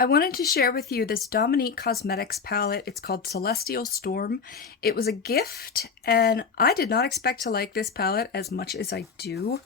I wanted to share with you this Dominique Cosmetics palette. It's called Celestial Storm. It was a gift, and I did not expect to like this palette as much as I do.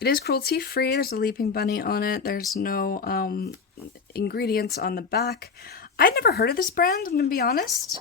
It is cruelty-free. There's a leaping bunny on it. There's no ingredients on the back. I'd never heard of this brand, I'm going to be honest,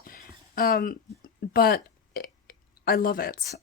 but I love it.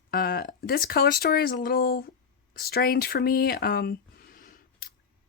This color story is a little strange for me.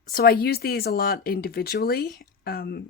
So I use these a lot individually,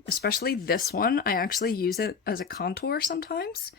especially this one. I actually use it as a contour sometimes.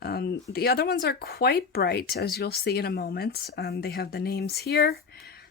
The other ones are quite bright, as you'll see in a moment. They have the names here.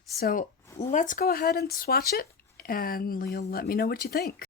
So let's go ahead and swatch it, and you'll let me know what you think.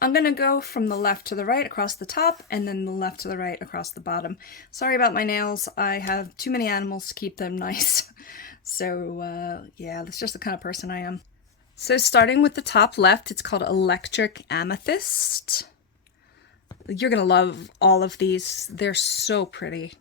I'm going to go from the left to the right across the top, and then the left to the right across the bottom. Sorry about my nails. I have too many animals to keep them nice. So yeah, that's just the kind of person I am. So starting with the top left, it's called Electric Amethyst. You're going to love all of these. They're so pretty.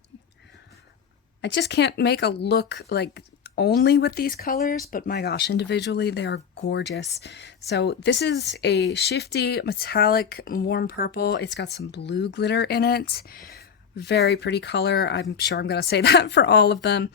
I just can't make a look like only with these colors, but my gosh, individually they are gorgeous. So this is a shifty metallic warm purple. It's got some blue glitter in it. Very pretty color. I'm sure I'm going to say that for all of them.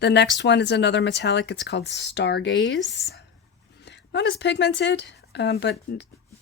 The next one is another metallic. It's called Stargaze. Not as pigmented, but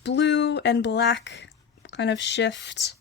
blue and black kind of shift.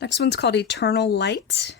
Next one's called Eternal Light.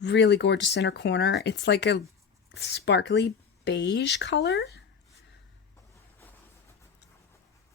Really gorgeous inner corner. It's like a sparkly beige color.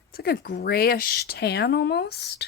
It's like a grayish tan almost.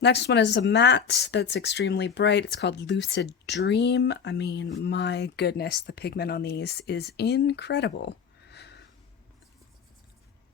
Next one is a matte that's extremely bright. It's called Lucid Dream. I mean, my goodness, the pigment on these is incredible.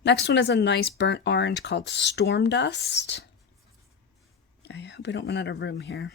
Next one is a nice burnt orange called Storm Dust. I hope we don't run out of room here.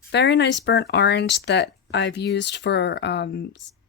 Very nice burnt orange that I've used for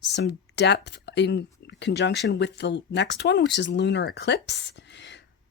some depth in conjunction with the next one, which is Lunar Eclipse.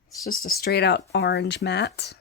It's just a straight out orange matte.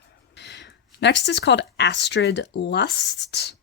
Next is called Astrid Lust.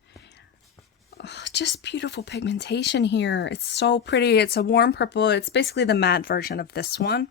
Oh, just beautiful pigmentation here. It's so pretty. It's a warm purple. It's basically the matte version of this one.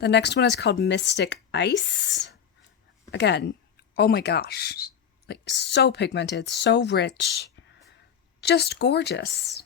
The next one is called Mystic Ice. Again, oh my gosh. Like, so pigmented, so rich, just gorgeous.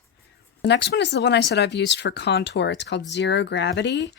The next one is the one I said I've used for contour. It's called Zero Gravity.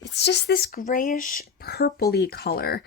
It's just this grayish purpley color,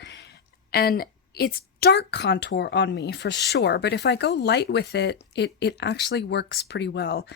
and it's dark contour on me for sure, but if I go light with it, it actually works pretty well.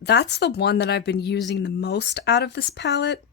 That's the one that I've been using the most out of this palette.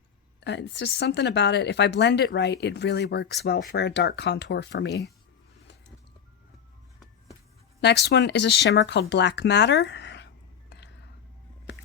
It's just something about it. If I blend it right, it really works well for a dark contour for me. Next one is a shimmer called Black Matter.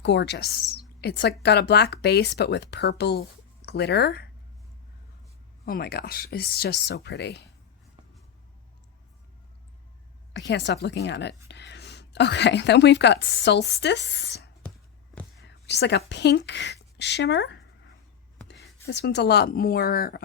Gorgeous. It's like got a black base but with purple glitter. Oh my gosh, it's just so pretty. I can't stop looking at it. Okay, then we've got Solstice, which is like a pink shimmer. This one's a lot more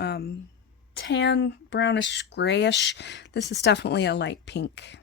tan, brownish, grayish. This is definitely a light pink.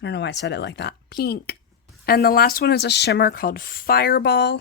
I don't know why I said it like that. Pink. And the last one is a shimmer called Fireball.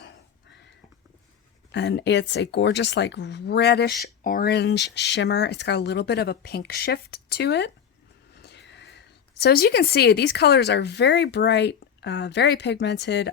And it's a gorgeous, like, reddish orange shimmer. It's got a little bit of a pink shift to it. So as you can see, these colors are very bright, very pigmented.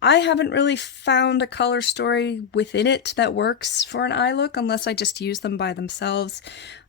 I haven't really found a color story within it that works for an eye look unless I just use them by themselves.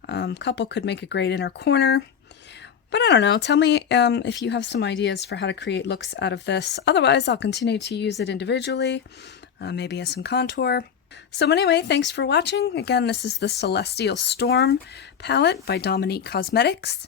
A couple could make a great inner corner. But I don't know, tell me if you have some ideas for how to create looks out of this. Otherwise, I'll continue to use it individually, maybe as some contour. So anyway, thanks for watching. Again, this is the Celestial Storm palette by Dominique Cosmetics.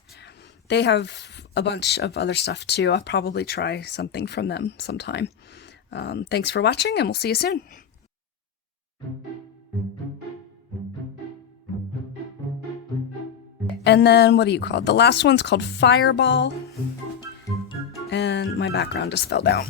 They have a bunch of other stuff too. I'll probably try something from them sometime. Thanks for watching, and we'll see you soon. And then, what do you call it? The last one's called Fireball. And my background just fell down.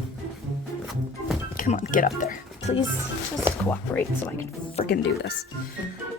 Come on, get up there. Please, just cooperate so I can freaking do this.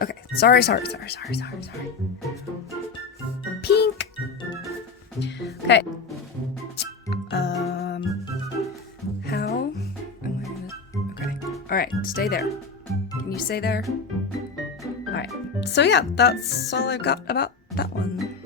Okay, sorry. Pink. Okay. How am I gonna... Okay. All right, stay there. Can you stay there? All right. So yeah, that's all I've got about that one.